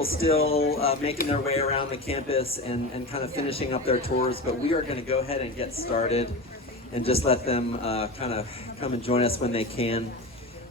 people still making their way around the campus and kind of finishing up their tours, but we are going to go ahead and get started and just let them kind of come and join us when they can.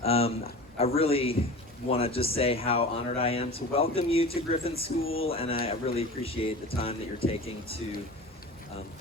I really want to just say how honored I am to welcome you to Griffin School, and I really appreciate the time that you're taking to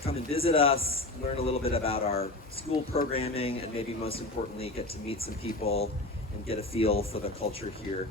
come and visit us, learn a little bit about our school programming, and maybe most importantly, get to meet some people and get a feel for the culture here.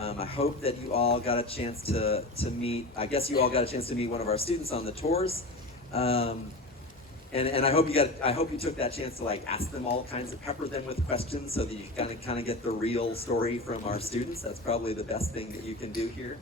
I hope that you all got a chance to meet, I guess you all got a chance to meet one of our students on the tours. And I hope you took that chance to like ask them all kinds of, pepper them with questions so that you kind of get the real story from our students. That's probably the best thing that you can do here.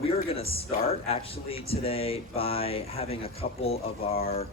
We are going to start actually today by having a couple of our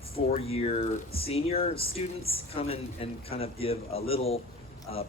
four-year senior students come in and kind of give a little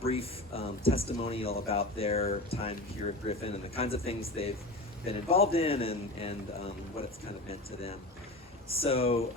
brief testimonial about their time here at Griffin and the kinds of things they've been involved in and what it's kind of meant to them. So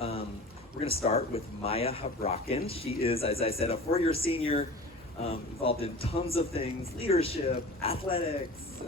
we're going to start with Maya Habraken. She is, as I said, a four-year senior, involved in tons of things, leadership, athletics.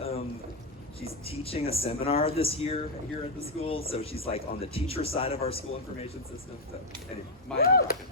She's teaching a seminar this year here at the school, so she's like on the teacher side of our school information system. So anyway, Maya Habraken.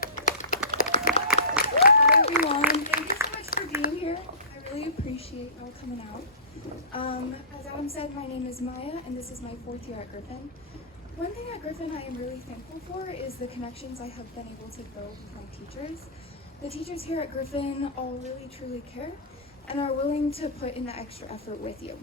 Hi everyone, thank you so much for being here. I really appreciate y'all coming out. As Adam said, my name is Maya and this is my fourth year at Griffin. One thing at Griffin I am really thankful for is the connections I have been able to build with my teachers. The teachers here at Griffin all really truly care and are willing to put in the extra effort with you.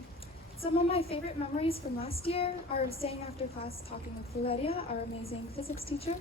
Some of my favorite memories from last year are staying after class talking with Valeria, our amazing physics teacher,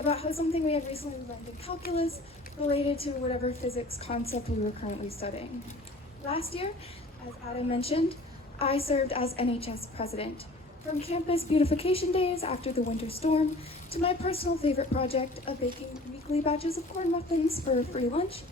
about how something we had recently learned in calculus related to whatever physics concept we were currently studying. Last year, as Adam mentioned, I served as NHS president. From campus beautification days after the winter storm, to my personal favorite project of baking weekly batches of corn muffins for a free lunch,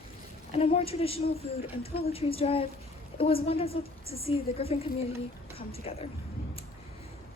and a more traditional food and toiletries drive, it was wonderful to see the Griffin community come together.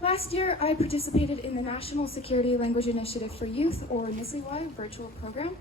Last year, I participated in the National Security Language Initiative for Youth, or NSLY, virtual program.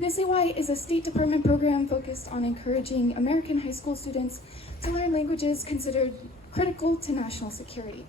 NSLY is a State Department program focused on encouraging American high school students to learn languages considered critical to national security.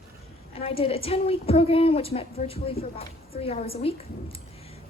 And I did a 10-week program which met virtually for about 3 hours a week.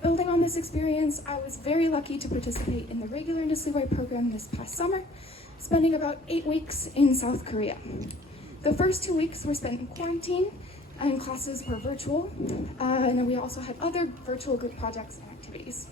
Building on this experience, I was very lucky to participate in the regular NSLY program this past summer, spending about 8 weeks in South Korea. The first 2 weeks were spent in quarantine and classes were virtual, and then we also had other virtual group projects and activities.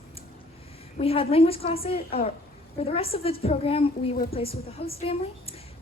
We had language classes. For the rest of the program, we were placed with a host family.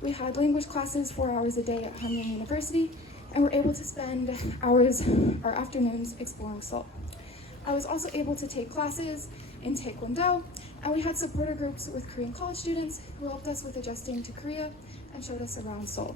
We had language classes 4 hours a day at Hamgyong University, and were able to spend our afternoons exploring Seoul. I was also able to take classes in Taekwondo, and we had supporter groups with Korean college students who helped us with adjusting to Korea and showed us around Seoul.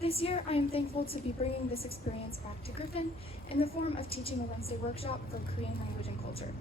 This year, I am thankful to be bringing this experience back to Griffin in the form of teaching a Wednesday workshop for Korean language and culture.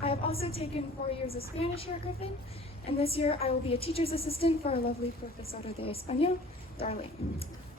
I have also taken 4 years of Spanish here at Griffin, and this year I will be a teacher's assistant for our lovely Profesora de Español, Darlene.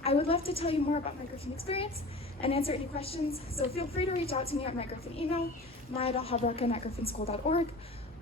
I would love to tell you more about my Griffin experience and answer any questions, so feel free to reach out to me at my Griffin email, maya.habraken@griffinschool.org.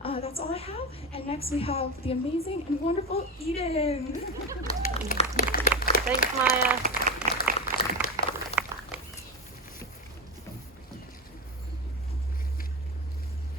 That's all I have, and next we have the amazing and wonderful Eden. Thanks, Maya.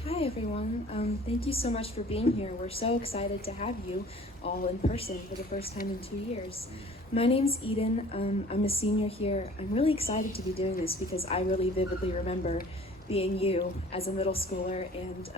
Hi everyone, thank you so much for being here. We're so excited to have you all in person for the first time in 2 years. My name's Eden, I'm a senior here. I'm really excited to be doing this because I really vividly remember being you as a middle schooler, and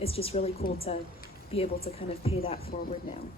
it's just really cool to be able to kind of pay that forward now.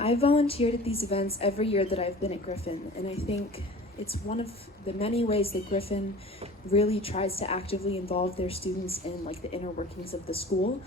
I've volunteered at these events every year that I've been at Griffin, and I think it's one of the many ways that Griffin really tries to actively involve their students in like the inner workings of the school.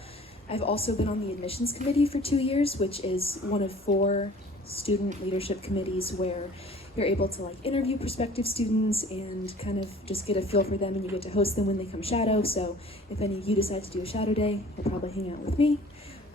I've also been on the admissions committee for 2 years, which is one of 4 student leadership committees where you're able to like interview prospective students and kind of just get a feel for them, and you get to host them when they come shadow. So if any of you decide to do a shadow day, you'll probably hang out with me.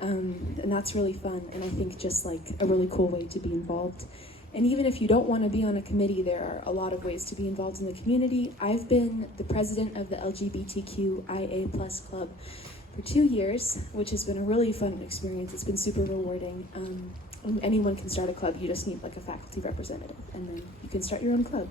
And that's really fun, and I think just like a really cool way to be involved. And even if you don't want to be on a committee, there are a lot of ways to be involved in the community. I've been the president of the LGBTQIA+ club for 2 years, which has been a really fun experience. It's been super rewarding. anyone can start a club. You just need like a faculty representative, and then you can start your own club.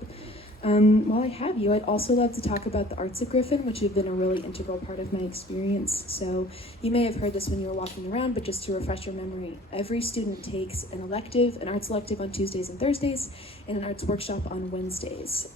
While I have you, I'd also love to talk about the Arts of Griffin, which have been a really integral part of my experience. So you may have heard this when you were walking around, but just to refresh your memory, every student takes an elective, an arts elective on Tuesdays and Thursdays, and an arts workshop on Wednesdays.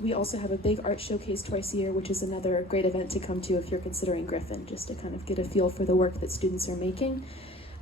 We also have a big art showcase twice a year, which is another great event to come to if you're considering Griffin, just to kind of get a feel for the work that students are making.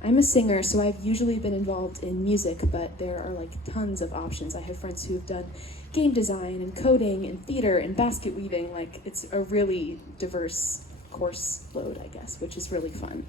I'm a singer, so I've usually been involved in music, but there are like tons of options. I have friends who've done game design and coding and theater and basket weaving. Like, it's a really diverse course load, I guess, which is really fun.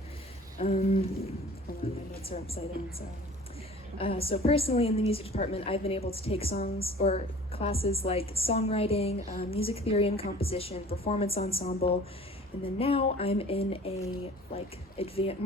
Hold on, my notes are upside down, sorry. So personally in the music department, I've been able to take songs or classes like songwriting, music theory and composition, performance ensemble, and then now I'm in a like advanced,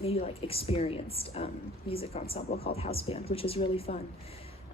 maybe like experienced music ensemble called house band, which is really fun.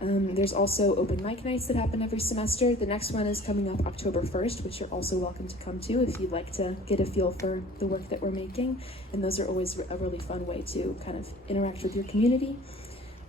There's also open mic nights that happen every semester. The next one is coming up October 1st, which you're also welcome to come to if you'd like to get a feel for the work that we're making. And those are always a really fun way to kind of interact with your community.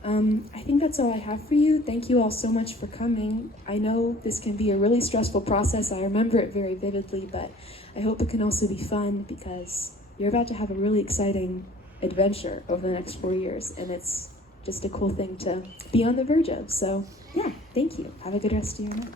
I think that's all I have for you. Thank you all so much for coming. I know this can be a really stressful process. I remember it very vividly, but I hope it can also be fun because you're about to have a really exciting adventure over the next 4 years, and it's just a cool thing to be on the verge of. So yeah, thank you. Have a good rest of your night.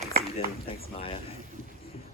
Thanks, Eden. Thanks, Maya.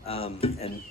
And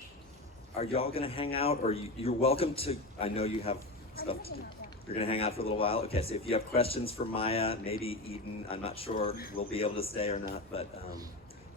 are y'all gonna hang out, or you're welcome to? I know you have stuff to do. You're gonna hang out for a little while. Okay, so if you have questions for Maya, maybe Eden, I'm not sure we'll be able to stay or not, but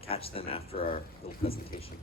catch them after our little presentation.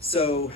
So,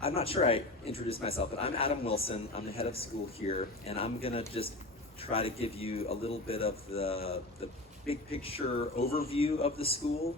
I'm not sure I introduced myself, but I'm Adam Wilson. I'm the head of school here, and I'm gonna just try to give you a little bit of the big picture overview of the school.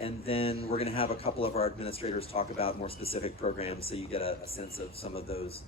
And then we're gonna have a couple of our administrators talk about more specific programs so you get a sense of some of those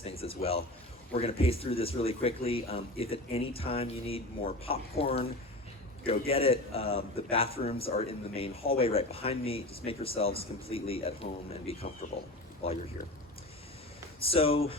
things as well. We're gonna pace through this really quickly. If at any time you need more popcorn, go get it. The bathrooms are in the main hallway right behind me. Just make yourselves completely at home and be comfortable while you're here. So,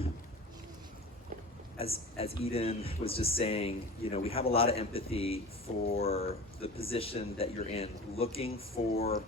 as Eden was just saying, you know, we have a lot of empathy for the position that you're in, looking for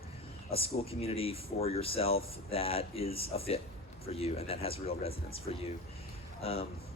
a school community for yourself that is a fit for you and that has real resonance for you.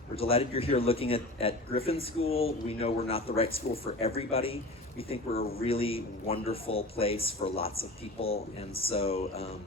We're delighted you're here looking at Griffin School. We know we're not the right school for everybody. We think we're a really wonderful place for lots of people. And so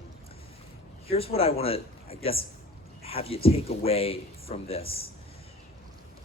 here's what I want to, I guess, have you take away from this.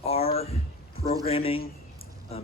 Our programming,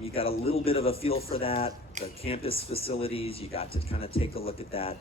you got a little bit of a feel for that. The campus facilities, you got to kind of take a look at that.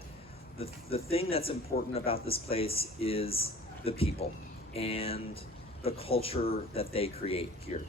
The thing that's important about this place is the people and the culture that they create here.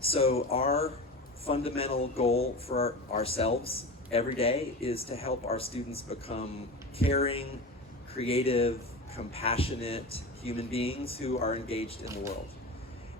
So our fundamental goal for ourselves every day is to help our students become caring, creative, compassionate human beings who are engaged in the world.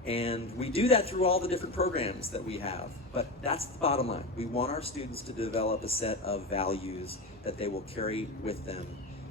And we do that through all the different programs that we have, but that's the bottom line. We want our students to develop a set of values that they will carry with them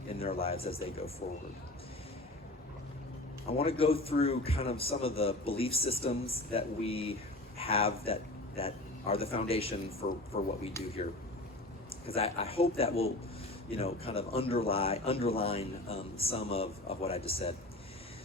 in their lives as they go forward. I want to go through kind of some of the belief systems that we have that are the foundation for what we do here. Because I hope that will, you know, kind of underline some of what I just said.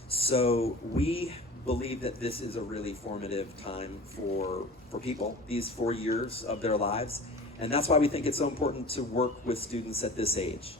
So we believe that this is a really formative time for people, these 4 years of their lives. And that's why we think it's so important to work with students at this age.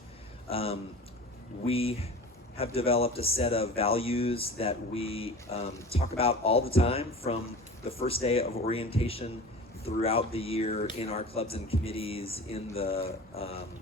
We have developed a set of values that we talk about all the time, from the first day of orientation throughout the year in our clubs and committees, in the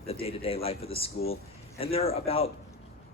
day-to-day life of the school. And they're about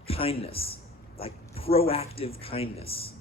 kindness, like proactive kindness,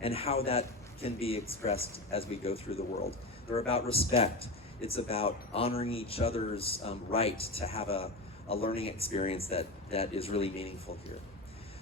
and how that can be expressed as we go through the world. They're about respect. It's about honoring each other's right to have a learning experience that is really meaningful here.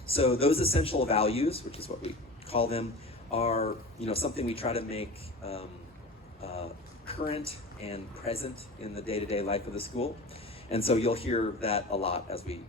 So those essential values, which is what we call them, are, you know, something we try to make current and present in the day-to-day life of the school. And so you'll hear that a lot as we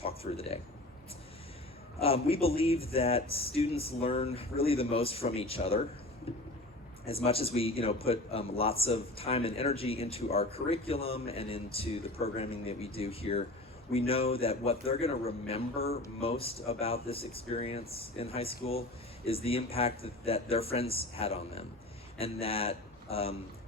talk through the day. We believe that students learn really the most from each other. As much as we, put lots of time and energy into our curriculum and into the programming that we do here, we know that what they're going to remember most about this experience in high school is the impact that their friends had on them, and that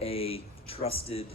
a trusted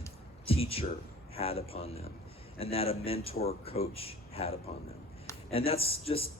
teacher had upon them, and that a mentor coach had upon them. And that's just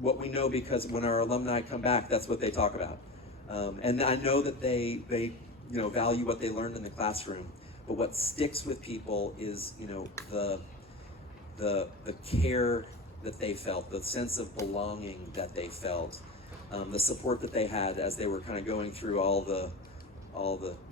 what we know, because when our alumni come back, that's what they talk about. And I know that they value what they learned in the classroom, but what sticks with people is the care that they felt, the sense of belonging that they felt, the support that they had as they were kind of going through all the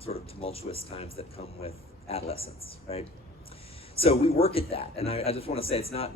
sort of tumultuous times that come with adolescence, right? So we work at that, and I just want to say it's not,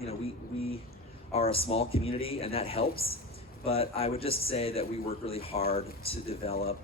we are a small community, and that helps, but I would just say that we work really hard to develop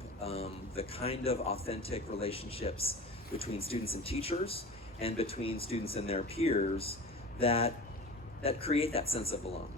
the kind of authentic relationships between students and teachers, and between students and their peers that create that sense of belonging.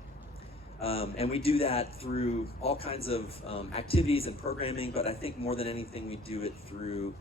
And we do that through all kinds of activities and programming, but I think more than anything we do it through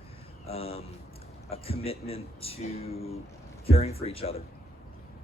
a commitment to caring for each other.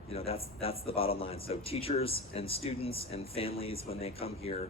That's the bottom line. So teachers and students and families, when they come here,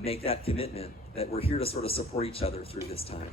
make that commitment that we're here to sort of support each other through this time,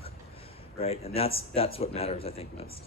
right? And that's what matters, I think, most.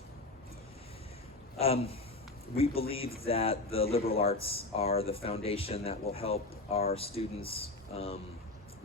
We believe that the liberal arts are the foundation that will help our students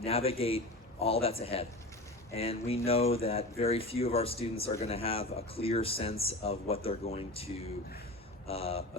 navigate all that's ahead. And we know that very few of our students are going to have a clear sense of what they're going to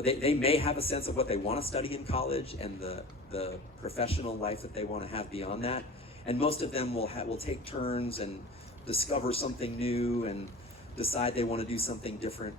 they may have a sense of what they want to study in college and the professional life that they want to have beyond that. And most of them will take turns and discover something new and decide they want to do something different.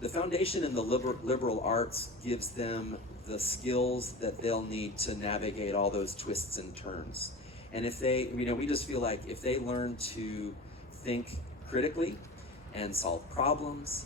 The foundation in the liberal arts gives them the skills that they'll need to navigate all those twists and turns. And if they, we just feel like if they learn to think critically and solve problems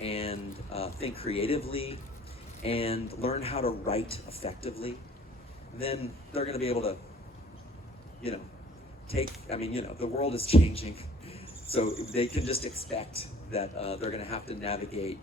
and think creatively and learn how to write effectively, then they're going to be able to, the world is changing, so they can just expect that they're going to have to navigate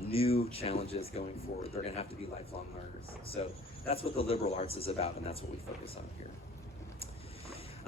new challenges going forward. They're going to have to be lifelong learners. So that's what the liberal arts is about, and that's what we focus on here.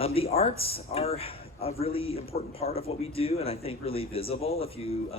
The arts are a really important part of what we do, and I think really visible. If you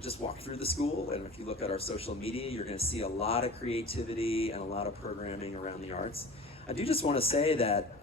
just walk through the school, and if you look at our social media, you're going to see a lot of creativity and a lot of programming around the arts. I do just want to say that,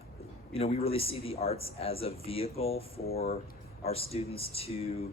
we really see the arts as a vehicle for our students to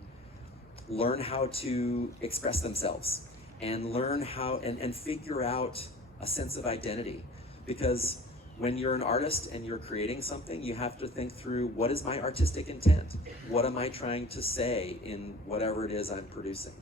learn how to express themselves and learn how and figure out a sense of identity. Because when you're an artist and you're creating something, you have to think through, what is my artistic intent? What am I trying to say in whatever it is I'm producing?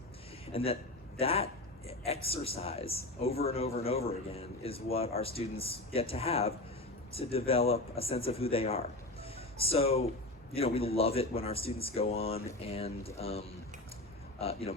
And that exercise over and over and over again is what our students get to have to develop a sense of who they are. So, we love it when our students go on and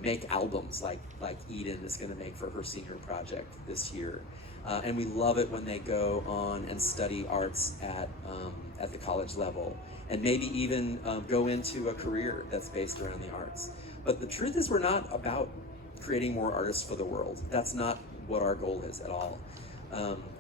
make albums like Eden is going to make for her senior project this year. And we love it when they go on and study arts at the college level, and maybe even go into a career that's based around the arts. But the truth is, we're not about creating more artists for the world. That's not what our goal is at all.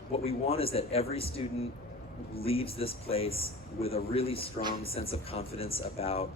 What we want is that every student leaves this place with a really strong sense of confidence about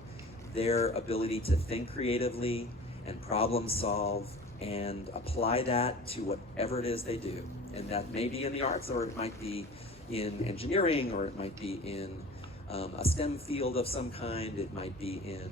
their ability to think creatively and problem solve and apply that to whatever it is they do. And that may be in the arts, or it might be in engineering, or it might be in a STEM field of some kind, it might be in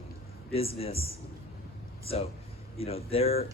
business. So,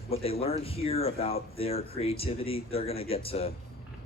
what they learn here about their creativity, they're going to get to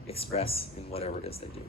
express in whatever it is they do.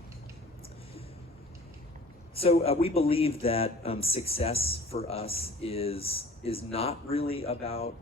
So we believe that success for us is not really about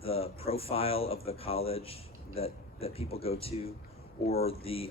the profile of the college that people go to, or the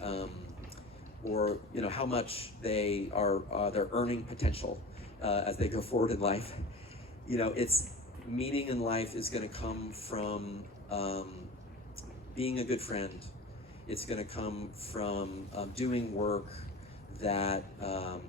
how much they are their earning potential as they go forward in life. It's meaning in life is going to come from being a good friend. it's going to come from doing work that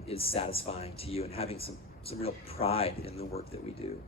is satisfying to you and having some real pride in the work that we do.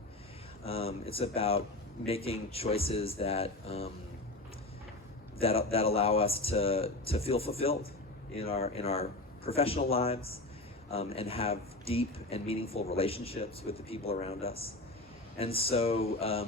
It's about making choices that that allow us to feel fulfilled in our professional lives, and have deep and meaningful relationships with the people around us. And so,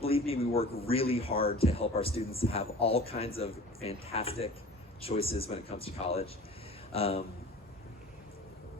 believe me, we work really hard to help our students have all kinds of fantastic choices when it comes to college.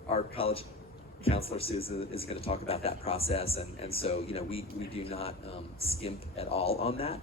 Our college counselor, Susan, is going to talk about that process, and so, we do not skimp at all on that.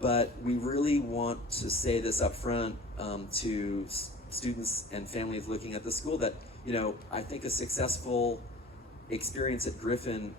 But we really want to say this up front to students and families looking at the school that, I think a successful experience at Griffin,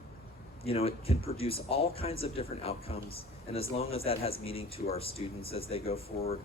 it can produce all kinds of different outcomes, and as long as that has meaning to our students as they go forward,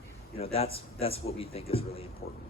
that's what we think is really important.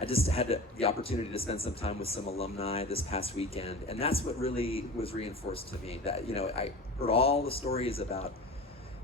I just had the opportunity to spend some time with some alumni this past weekend, and that's what really was reinforced to me. That I heard all the stories about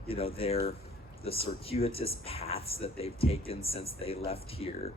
the circuitous paths that they've taken since they left here,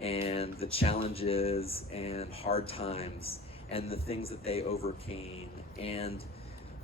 and the challenges and hard times and the things that they overcame, and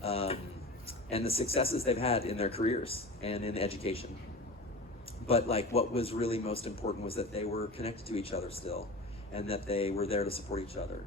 the successes they've had in their careers and in education. But what was really most important was that they were connected to each other still, and that they were there to support each other.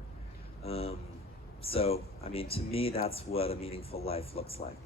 So, to me, that's what a meaningful life looks like.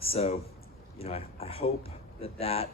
So, I hope that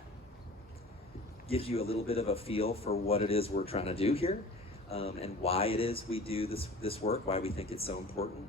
gives you a little bit of a feel for what it is we're trying to do here, and why it is we do this work, why we think it's so important.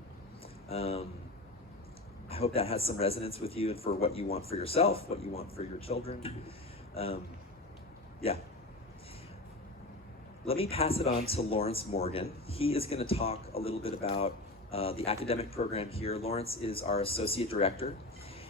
I hope that has some resonance with you and for what you want for yourself, what you want for your children. Yeah. Let me pass it on to Lawrence Morgan. He is going to talk a little bit about the academic program here. Lawrence is our associate director,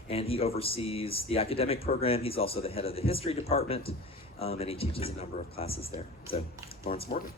and he oversees the academic program. He's also the head of the history department, and he teaches a number of classes there. So, Lawrence Morgan.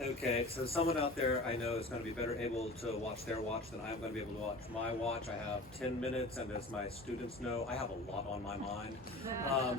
Okay, so someone out there I know is going to be better able to watch their watch than I am going to be able to watch my watch. I have 10 minutes, and as my students know, I have a lot on my mind.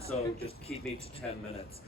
So just keep me to 10 minutes.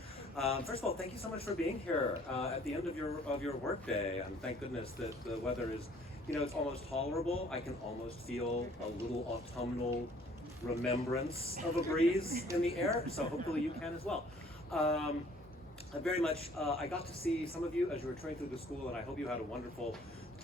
First of all, thank you so much for being here at the end of your work day. And thank goodness that the weather is, it's almost tolerable. I can almost feel a little autumnal remembrance of a breeze in the air, so hopefully you can as well. Very much, I got to see some of you as you were touring through the school, and I hope you had a wonderful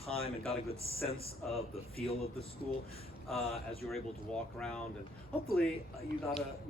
time and got a good sense of the feel of the school as you were able to walk around, and hopefully you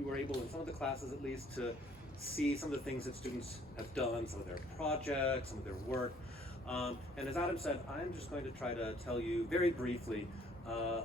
were able in some of the classes at least to see some of the things that students have done, some of their projects, some of their work. And as Adam said, I'm just going to try to tell you very briefly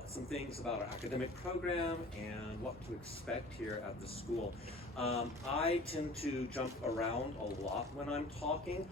some things about our academic program and what to expect here at the school. I tend to jump around a lot when I'm talking,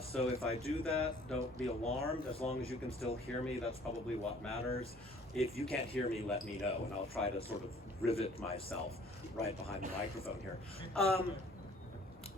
so if I do that, don't be alarmed. As long as you can still hear me, that's probably what matters. If you can't hear me, let me know, and I'll try to sort of rivet myself right behind the microphone here.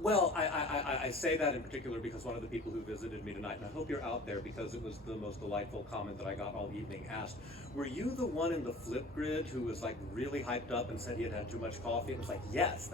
Well, I say that in particular because one of the people who visited me tonight, and I hope you're out there because it was the most delightful comment that I got all evening, asked, were you the one in the Flipgrid who was really hyped up and said he had had too much coffee? It was yes,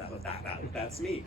that's me,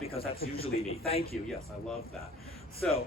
because that's usually me. Thank you, yes, I love that. So,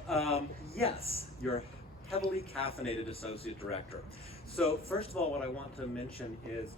yes, you're heavily caffeinated associate director. So first of all, what I want to mention is,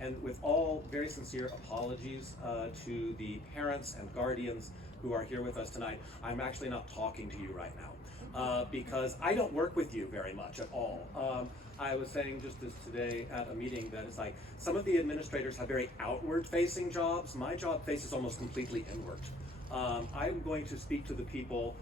and with all very sincere apologies to the parents and guardians who are here with us tonight, I'm actually not talking to you right now because I don't work with you very much at all. I was saying just this today at a meeting that it's some of the administrators have very outward-facing jobs. My job faces almost completely inward. I'm going to speak to the people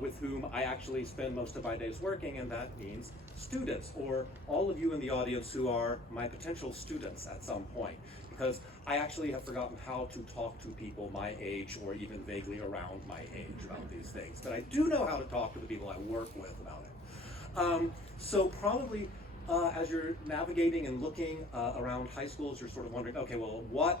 with whom I actually spend most of my days working, and that means students, or all of you in the audience who are my potential students at some point, because I actually have forgotten how to talk to people my age or even vaguely around my age about these things. But I do know how to talk to the people I work with about it. So probably as you're navigating and looking around high schools, you're sort of wondering, okay, well, what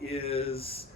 is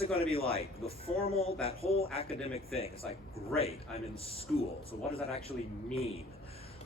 it going to be like? The formal, that whole academic thing. It's great, I'm in school. So what does that actually mean?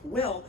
Well,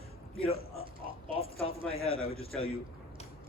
Off the top of my head, I would just tell you,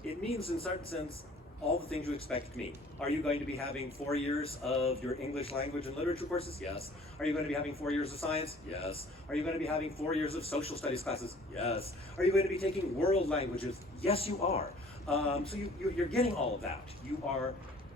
it means in a certain sense all the things you expect me. Are you going to be having 4 years of your English language and literature courses? Yes. Are you going to be having 4 years of science? Yes. Are you going to be having 4 years of social studies classes? Yes. Are you going to be taking world languages? Yes, you are. So you're getting all of that. You are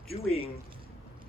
doing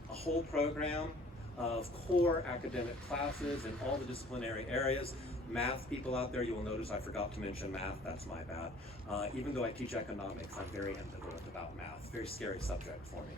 a whole program of core academic classes in all the disciplinary areas. Math people out there, you will notice I forgot to mention math. That's my bad. Even though I teach economics, I'm very ambivalent about math. Very scary subject for me.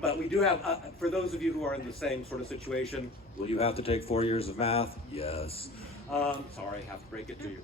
But we do have, for those of you who are in the same sort of situation, will you have to take 4 years of math? Yes. Sorry, I have to break it to you.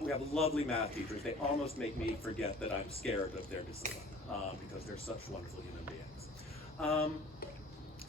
We have lovely math teachers. They almost make me forget that I'm scared of their discipline because they're such wonderful human beings.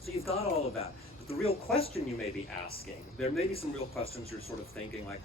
So you've got all of that. But the real question you may be asking, there may be some real questions you're sort of thinking like,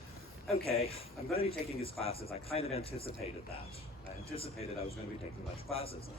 okay, I'm going to be taking these classes. I kind of anticipated that. I anticipated I was going to be taking much classes.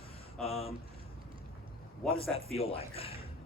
What does that feel like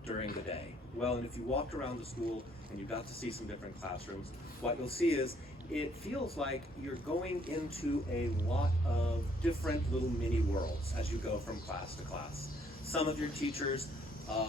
during the day? Well, and if you walked around the school and you got to see some different classrooms, what you'll see is it feels like you're going into a lot of different little mini worlds as you go from class to class. Some of your teachers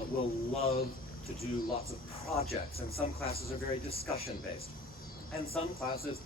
will love to do lots of projects, and some classes are very discussion-based. And some classes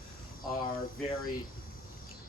are very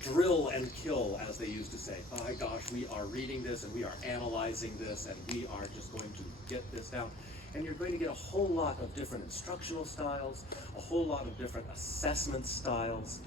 drill and kill, as they used to say. My gosh, we are reading this and we are analyzing this and we are just going to get this down. And you're going to get a whole lot of different instructional styles, a whole lot of different assessment styles,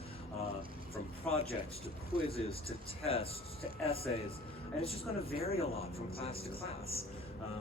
from projects to quizzes to tests to essays. And it's just going to vary a lot from class to class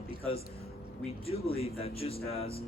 because we do believe that just as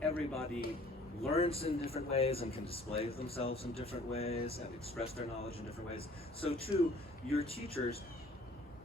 everybody learns in different ways and can display themselves in different ways and express their knowledge in different ways, so too your teachers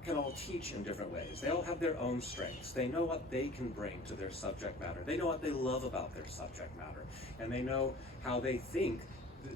can all teach in different ways. They all have their own strengths. They know what they can bring to their subject matter. They know what they love about their subject matter. And they know how they think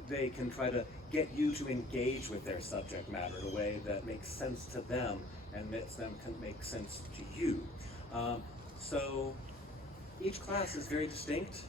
they can try to get you to engage with their subject matter in a way that makes sense to them and makes them can make sense to you. So each class is very distinct.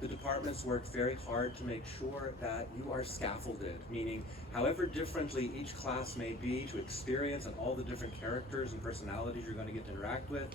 The departments work very hard to make sure that you are scaffolded, meaning however differently each class may be to experience and all the different characters and personalities you're going to get to interact with,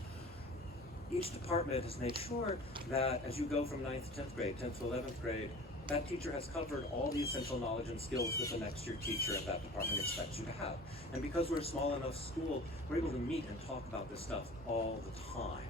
each department has made sure that as you go from 9th to 10th grade, 10th to 11th grade, that teacher has covered all the essential knowledge and skills that the next year teacher at that department expects you to have. And because we're a small enough school, we're able to meet and talk about this stuff all the time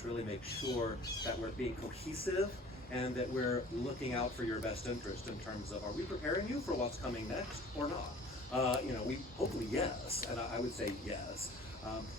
to really make sure that we're being cohesive and that we're looking out for your best interest in terms of, are we preparing you for what's coming next or not? We hopefully yes, and I would say yes.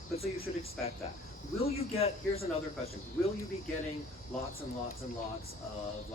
But so you should expect that. Will you get, here's another question, will you be getting lots and lots and lots of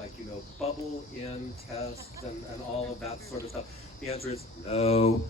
bubble in tests and all of that sort of stuff? The answer is no.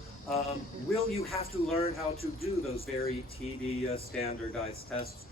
Will you have to learn how to do those very tedious standardized tests?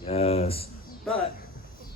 Yes. But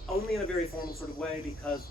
only in a very formal sort of way, because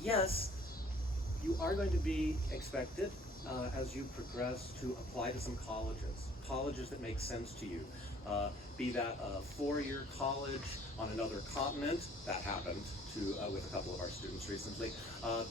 yes, you are going to be expected as you progress to apply to some colleges that make sense to you. Be that a 4-year college on another continent, that happened with a couple of our students recently,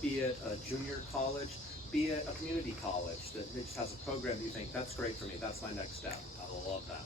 be it a junior college, be it a community college that just has a program that you think, that's great for me, that's my next step, I love that.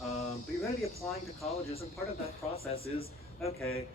But you're going to be applying to colleges, and part of that process is, okay,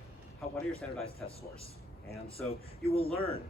what are your standardized test scores? And so you will learn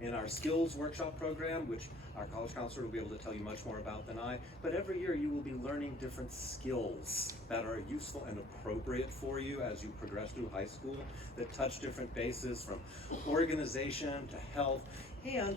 in our skills workshop program, which our college counselor will be able to tell you much more about than I, but every year you will be learning different skills that are useful and appropriate for you as you progress through high school, that touch different bases from organization to health, and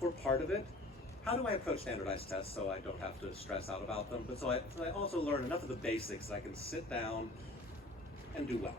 for part of it, how do I approach standardized tests so I don't have to stress out about them? But so I also learn enough of the basics that I can sit down and do well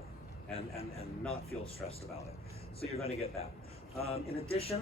and not feel stressed about it. So you're going to get that. In addition,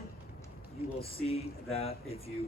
you will see that if you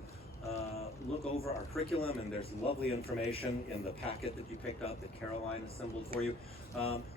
look over our curriculum, and there's lovely information in the packet that you picked up that Caroline assembled for you.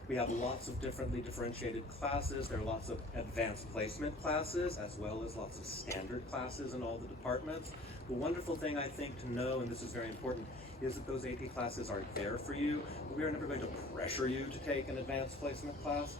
We have lots of differently differentiated classes. There are lots of advanced placement classes, as well as lots of standard classes in all the departments. The wonderful thing I think to know, and this is very important, is that those AP classes are there for you, but we are never going to pressure you to take an advanced placement class.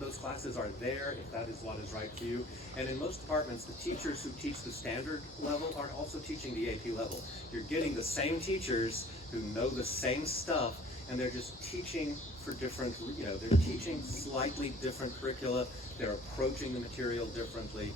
those classes are there if that is what is right for you. And in most departments, the teachers who teach the standard level are also teaching the AP level. You're getting the same teachers who know the same stuff, and they're just teaching for different, they're teaching slightly different curricula, they're approaching the material differently,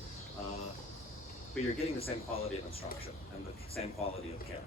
but you're getting the same quality of instruction and the same quality of care,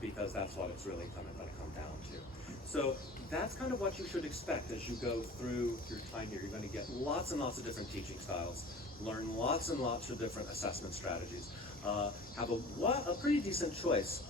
because that's what it's really going to come down to. So that's kind of what you should expect as you go through your time here. You're going to get lots and lots of different teaching styles, learn lots and lots of different assessment strategies, have a pretty decent choice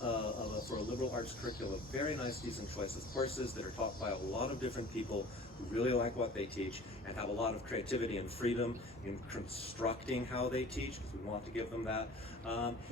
for a liberal arts curriculum, very nice decent choice of courses that are taught by a lot of different people who really like what they teach and have a lot of creativity and freedom in constructing how they teach, because we want to give them that.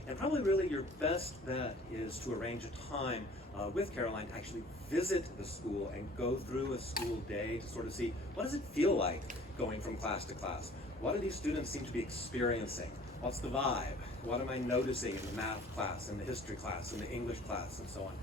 And probably really your best bet is to arrange a time with Caroline to actually visit the school and go through a school day to sort of see, what does it feel like going from class to class? What do these students seem to be experiencing? What's the vibe? What am I noticing in the math class, in the history class, in the English class, and so on?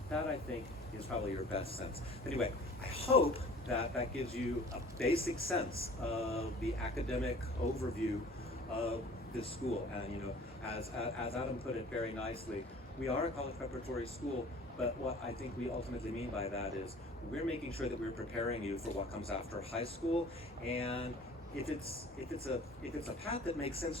That I think is probably your best sense. Anyway, I hope that gives you a basic sense of the academic overview of this school. And as Adam put it very nicely, we are a college preparatory school, but what I think we ultimately mean by that is we're making sure that we're preparing you for what comes after high school. And if it's a path that makes sense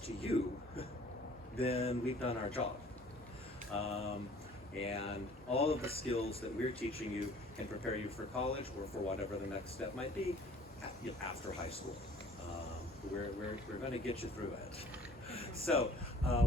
to you, then we've done our job. And all of the skills that we're teaching you can prepare you for college or for whatever the next step might be after high school. We're going to get you through it. So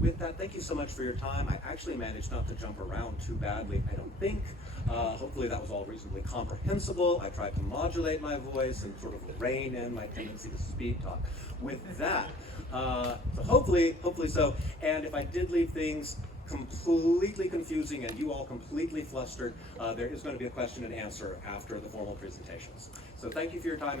with that, thank you so much for your time. I actually managed not to jump around too badly, I don't think. Hopefully that was all reasonably comprehensible. I tried to modulate my voice and sort of rein in my tendency to speed talk. With that, so hopefully so. And if I did leave things completely confusing and you all completely flustered, there is going to be a question and answer after the formal presentations. So thank you for your time,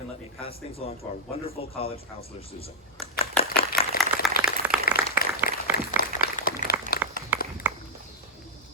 and let me pass things along to our wonderful college counselor, Susan.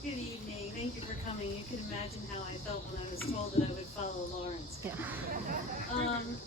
Good evening. Thank you for coming. You can imagine how I felt when I was told that I would follow Lawrence. Yeah.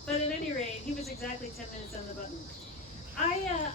But at any rate, he was exactly 10 minutes on the button.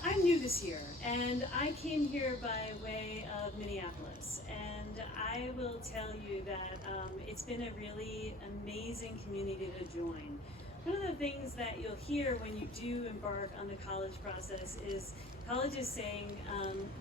I'm new this year, and I came here by way of Minneapolis, and I will tell you that it's been a really amazing community to join. One of the things that you'll hear when you do embark on the college process is colleges saying,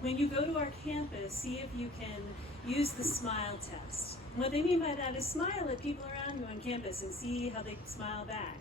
when you go to our campus, see if you can use the SMILE test. And what they mean by that is smile at people around you on campus and see how they smile back.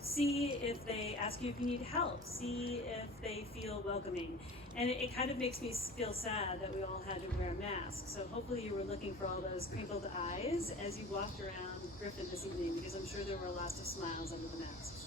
See if they ask you if you need help. See if they feel welcoming. And it kind of makes me feel sad that we all had to wear masks. So hopefully you were looking for all those crinkled eyes as you walked around Griffin this evening, because I'm sure there were lots of smiles under the masks.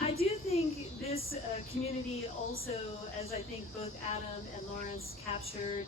I do think this community also, as I think both Adam and Lawrence captured,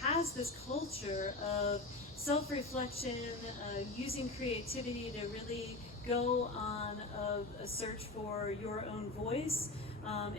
has this culture of self-reflection, using creativity to really go on a search for your own voice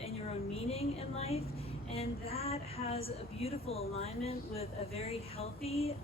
and your own meaning in life. And that has a beautiful alignment with a very healthy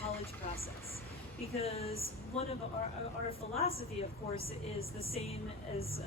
college process. Because one of our philosophy, of course, is the same as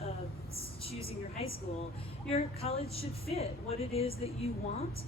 choosing your high school. Your college should fit what it is that you want,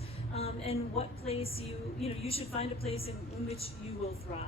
and what place you should find a place in which you will thrive.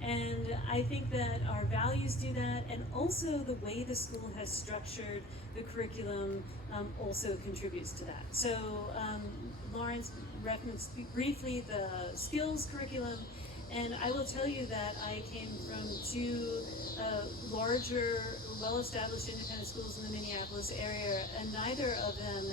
And I think that our values do that, and also the way the school has structured the curriculum also contributes to that. So Lawrence referenced briefly the skills curriculum, and I will tell you that I came from two larger, well-established independent schools in the Minneapolis area, and neither of them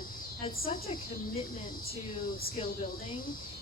had such a commitment to skill building.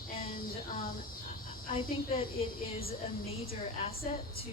And I think that it is a major asset to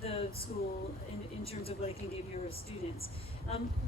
the school in terms of what it can give your students.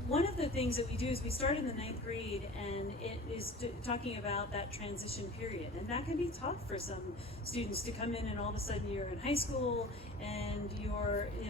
One of the things that we do is we start in the 9th grade, and it is talking about that transition period. And that can be tough for some students to come in and all of a sudden you're in high school and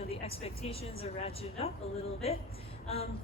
the expectations are ratcheted up a little bit.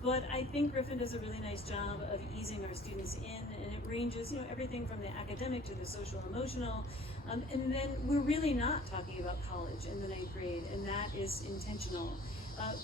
But I think Griffin does a really nice job of easing our students in, and it ranges, everything from the academic to the social emotional. And then we're really not talking about college in the 9th grade, and that is intentional.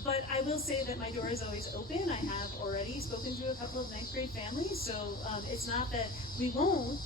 But I will say that my door is always open. I have already spoken to a couple of ninth grade families, so it's not that we won't,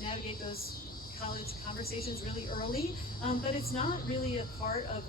navigate those college conversations really early, but it's not really a part of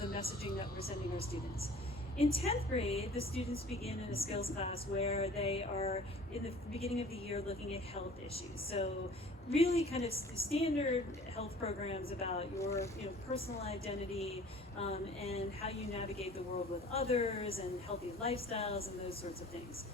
the messaging that we're sending our students. In 10th grade, the students begin in a skills class where they are, in the beginning of the year, looking at health issues. So really kind of standard health programs about your personal identity and how you navigate the world with others and healthy lifestyles and those sorts of things.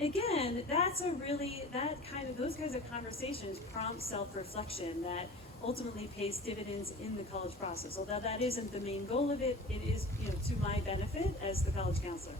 Again, those kinds of conversations prompt self-reflection that ultimately pays dividends in the college process. Although that isn't the main goal of it, it is to my benefit as the college counselor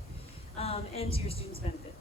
and to your students' benefit.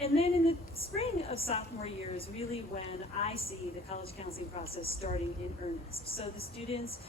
And then in the spring of sophomore year is really when I see the college counseling process starting in earnest. So the students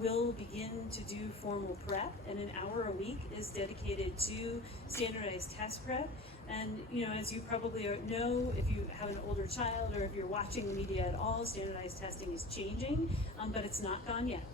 will begin to do formal prep, and an hour a week is dedicated to standardized test prep. And as you probably know, if you have an older child or if you're watching the media at all, standardized testing is changing, but it's not gone yet.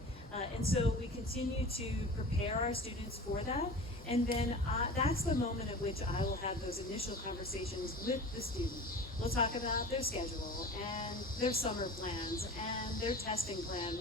And so we continue to prepare our students for that. And then that's the moment at which I will have those initial conversations with the student. We'll talk about their schedule and their summer plans and their testing plan.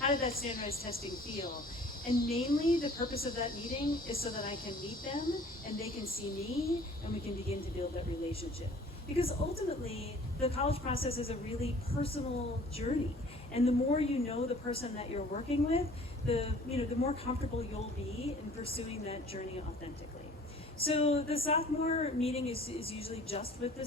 How did that standardized testing feel? And mainly the purpose of that meeting is so that I can meet them and they can see me and we can begin to build that relationship. Because ultimately, the college process is a really personal journey. And the more you know the person that you're working with, the more comfortable you'll be in pursuing that journey authentically. So the sophomore meeting is usually just with the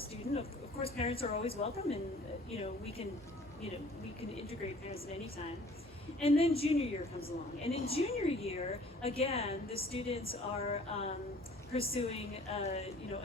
student. Of course, parents are always welcome, and we can integrate parents at any time. And then junior year comes along, and in junior year, again, the students are pursuing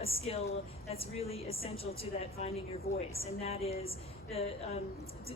a skill that's really essential to that finding your voice, and that is the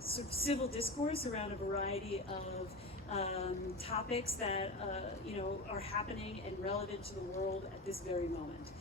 sort of civil discourse around a variety of topics that are happening and relevant to the world at this very moment.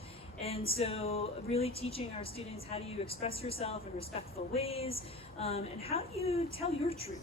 And so really teaching our students, how do you express yourself in respectful ways, and how do you tell your truth?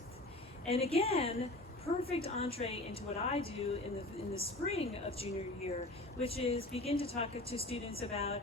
And again, perfect entree into what I do in the spring of junior year, which is begin to talk to students about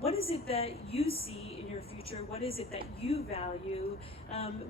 what is it that you see in your future, what is it that you value.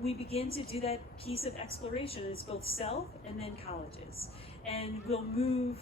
We begin to do that piece of exploration. It's both self and then colleges. And we'll move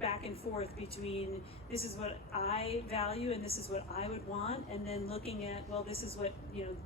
back and forth between this is what I value and this is what I would want, and then looking at, well, this is what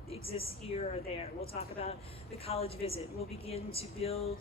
exists here or there. We'll talk about the college visit. We'll begin to build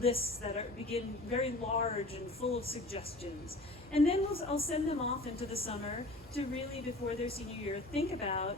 lists that begin very large and full of suggestions. And then I'll send them off into the summer to really, before their senior year, think about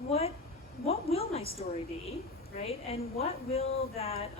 what will my story be, right? And what will that,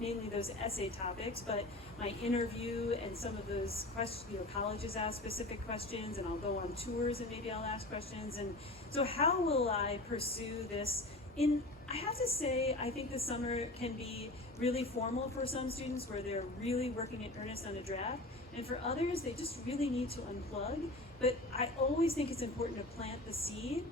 mainly those essay topics, but my interview and some of those questions, colleges ask specific questions, and I'll go on tours and maybe I'll ask questions. And so how will I pursue this? I have to say, I think the summer can be really formal for some students where they're really working in earnest on a draft. And for others, they just really need to unplug. But I always think it's important to plant the seed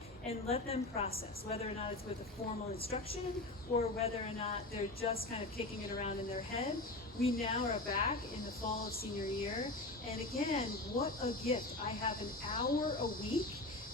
and let them process, whether or not it's with a formal instruction or whether or not they're just kind of kicking it around in their head. We now are back in the fall of senior year. And again, what a gift. I have an hour a week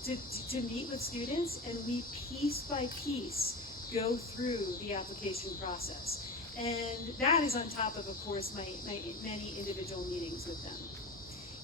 to meet with students, and we piece by piece go through the application process. And that is on top of course, my many individual meetings with them.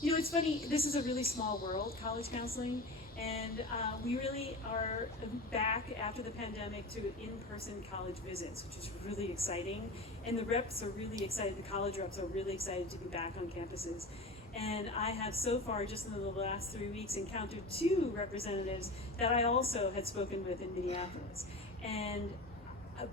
It's funny, this is a really small world, college counseling, and we really are back after the pandemic to in-person college visits, which is really exciting. And the reps are really excited, the college reps are really excited to be back on campuses. And I have so far, just in the last 3 weeks, encountered 2 representatives that I also had spoken with in Minneapolis. And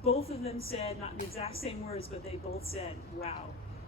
both of them said, not in the exact same words, but they both said, wow,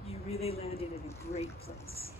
you really landed in a great place.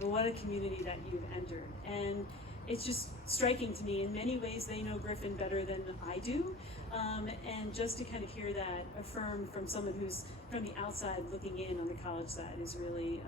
Well, what a community that you've entered. And it's just striking to me. In many ways, they know Griffin better than I do. And just to kind of hear that affirmed from someone who's from the outside looking in on the college side is really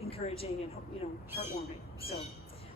encouraging and heartwarming. So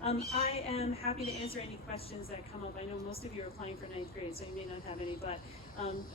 I am happy to answer any questions that come up. I know most of you are applying for 9th grade, so you may not have any, but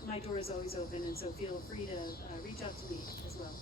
my door is always open, and so feel free to reach out to me as well.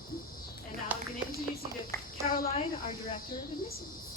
And now I'm going to introduce you to Caroline, our Director of Admissions.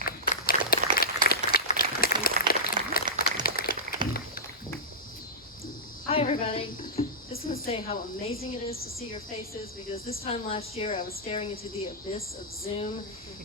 Hi everybody. Just want to say how amazing it is to see your faces, because this time last year I was staring into the abyss of Zoom,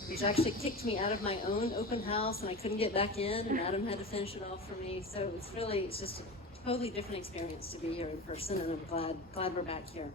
which actually kicked me out of my own open house and I couldn't get back in, and Adam had to finish it off for me. So it's just a totally different experience to be here in person, and I'm glad we're back here.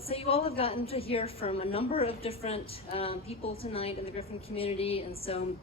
So you all have gotten to hear from a number of different people tonight in the Griffin community, and so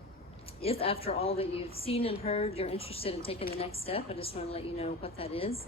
if after all that you've seen and heard, you're interested in taking the next step, I just want to let you know what that is.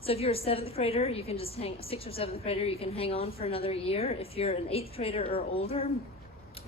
So if you're a 7th grader, you can just hang, 6th or 7th grader, you can hang on for another year. If you're an 8th grader or older,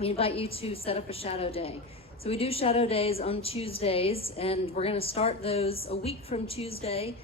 we invite you to set up a shadow day. So we do shadow days on Tuesdays, and we're going to start those a week from Tuesday.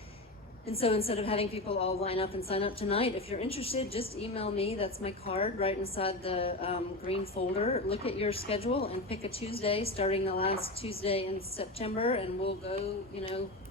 And so instead of having people all line up and sign up tonight, if you're interested, just email me. That's my card right inside the green folder. Look at your schedule and pick a Tuesday starting the last Tuesday in September, and we'll go,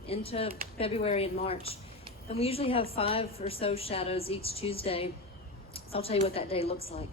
into February and March. And we usually have 5 or so shadows each Tuesday. So I'll tell you what that day looks like.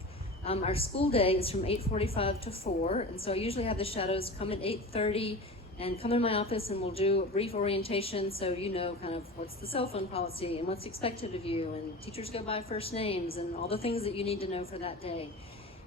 Our school day is from 8:45 to 4, and so I usually have the shadows come at 8:30 and come in my office, and we'll do a brief orientation so you know kind of what's the cell phone policy and what's expected of you, and teachers go by first names and all the things that you need to know for that day.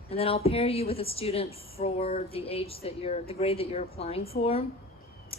And then I'll pair you with a student for the grade that you're applying for.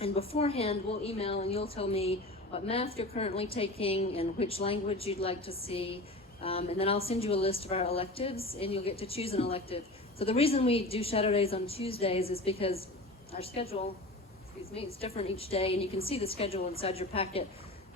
And beforehand, we'll email and you'll tell me what math you're currently taking and which language you'd like to see. And then I'll send you a list of our electives, and you'll get to choose an elective. So the reason we do shadow days on Tuesdays is because our schedule, it's different each day, and you can see the schedule inside your packet.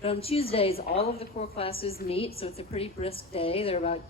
But on Tuesdays, all of the core classes meet, so it's a pretty brisk day. They're about,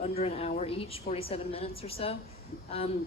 under an hour each, 47 minutes or so. And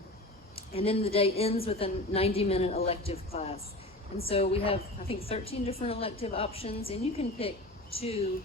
then the day ends with a 90-minute elective class. And so we have, I think, 13 different elective options, and you can pick 2,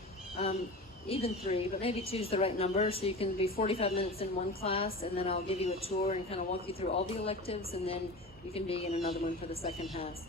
even 3, but maybe 2 is the right number. So you can be 45 minutes in one class, and then I'll give you a tour and kind of walk you through all the electives, and then you can be in another one for the second half.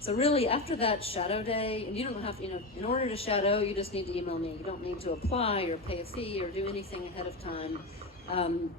So really, after that shadow day, and you don't have to, in order to shadow, you just need to email me. You don't need to apply or pay a fee or do anything ahead of time.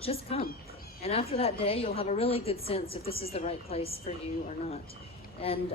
Just come. And after that day, you'll have a really good sense if this is the right place for you or not. And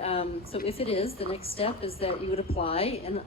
so if it is, the next step is that you would apply. And,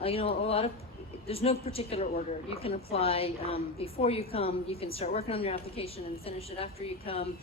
there's no particular order. You can apply before you come. You can start working on your application and finish it after you come.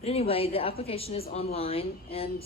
But anyway, the application is online, and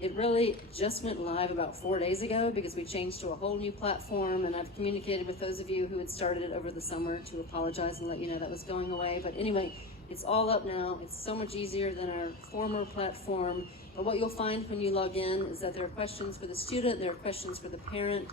it really just went live about 4 days ago because we changed to a whole new platform, and I've communicated with those of you who had started it over the summer to apologize and let you know that was going away. But anyway, it's all up now. It's so much easier than our former platform. But what you'll find when you log in is that there are questions for the student, there are questions for the parent.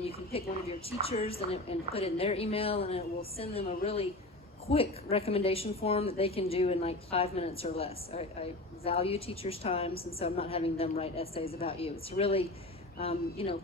You can pick one of your teachers and put in their email, and it will send them a really quick recommendation form that they can do in like 5 minutes or less. I value teachers' times, and so I'm not having them write essays about you. It's really,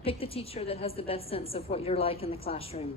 pick the teacher that has the best sense of what you're like in the classroom.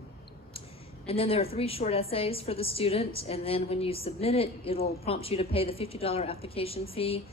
And then there are 3 short essays for the student, and then when you submit it, it'll prompt you to pay the $50 application fee.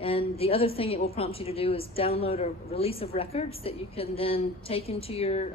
And the other thing it will prompt you to do is download a release of records that you can then take into your,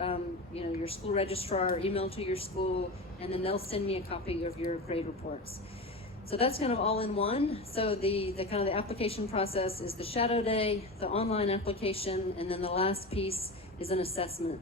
your school registrar, or email to your school, and then they'll send me a copy of your grade reports. So that's kind of all in one. So the kind of the application process is the shadow day, the online application, and then the last piece is an assessment.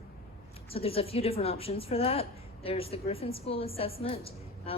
So there's a few different options for that. There's the Griffin School Assessment,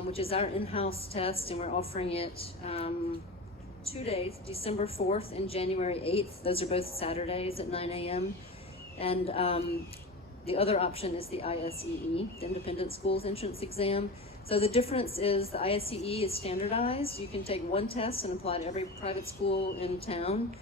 which is our in-house test, and we're offering it 2 days, December 4th and January 8th. Those are both Saturdays at 9 a.m. And the other option is the ISEE, the Independent Schools Entrance Exam. So the difference is the ISEE is standardized. You can take one test and apply to every private school in town.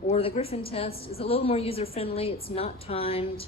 Or the Griffin test is a little more user-friendly. It's not timed.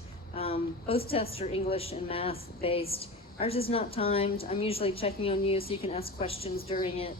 Both tests are English and math based. Ours is not timed. I'm usually checking on you so you can ask questions during it.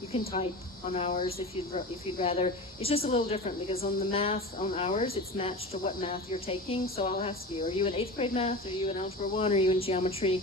You can type on ours if you'd rather. It's just a little different because on the math on ours, it's matched to what math you're taking. So I'll ask you, are you in 8th grade math? Are you in Algebra 1? Are you in geometry?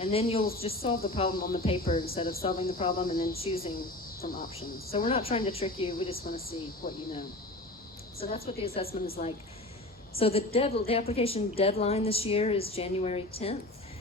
And then you'll just solve the problem on the paper instead of solving the problem and then choosing from options. So we're not trying to trick you. We just want to see what you know. So that's what the assessment is like. So the application deadline this year is January 10th,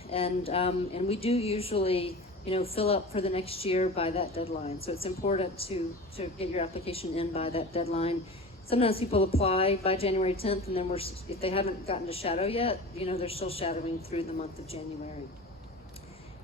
and we do usually, fill up for the next year by that deadline. So it's important to get your application in by that deadline. Sometimes people apply by January 10th, and then if they haven't gotten to shadow yet, they're still shadowing through the month of January.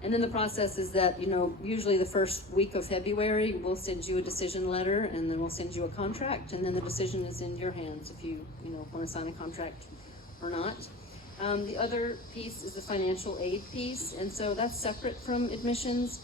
And then the process is that, usually the first week of February, we'll send you a decision letter, and then we'll send you a contract, and then the decision is in your hands if you, want to sign a contract or not. The other piece is the financial aid piece, and so that's separate from admissions.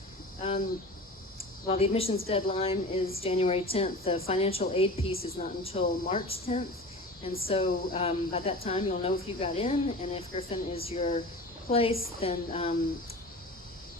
While the admissions deadline is January 10th, the financial aid piece is not until March 10th, and so by that time you'll know if you got in, and if Griffin is your place, then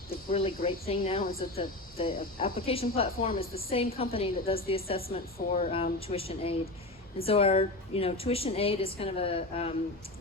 the really great thing now is that the application platform is the same company that does the assessment for tuition aid. And so our, tuition aid is kind of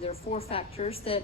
there are 4 factors that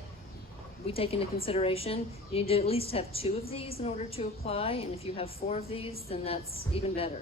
we take into consideration. You need to at least have 2 of these in order to apply, and if you have 4 of these, then that's even better.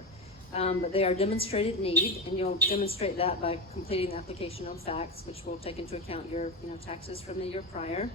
But they are demonstrated need, and you'll demonstrate that by completing the application on facts, which will take into account your, taxes from the year prior.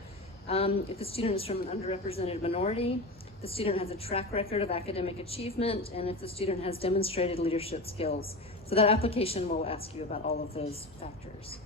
If the student is from an underrepresented minority, the student has a track record of academic achievement, and if the student has demonstrated leadership skills. So that application will ask you about all of those factors.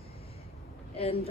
And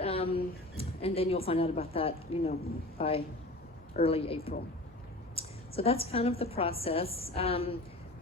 then you'll find out about that, by early April. So that's kind of the process.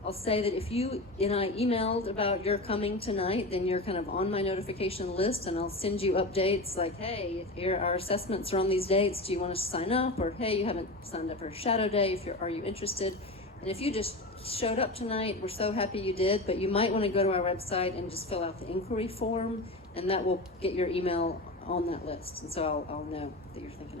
I'll say that if you and I emailed about your coming tonight, then you're kind of on my notification list, and I'll send you updates like, hey, here our assessments are on these dates. Do you want to sign up? Or hey, you haven't signed up for a shadow day. Are you interested? And if you just showed up tonight, we're so happy you did. But you might want to go to our website and just fill out the inquiry form, and that will get your email on that list. And so I'll know that you're thinking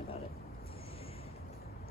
about it.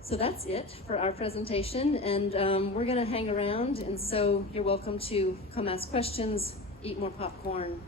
So that's it for our presentation, and we're going to hang around, and so you're welcome to come ask questions, eat more popcorn,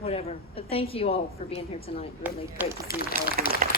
whatever. But thank you all for being here tonight. Really great to see all of you.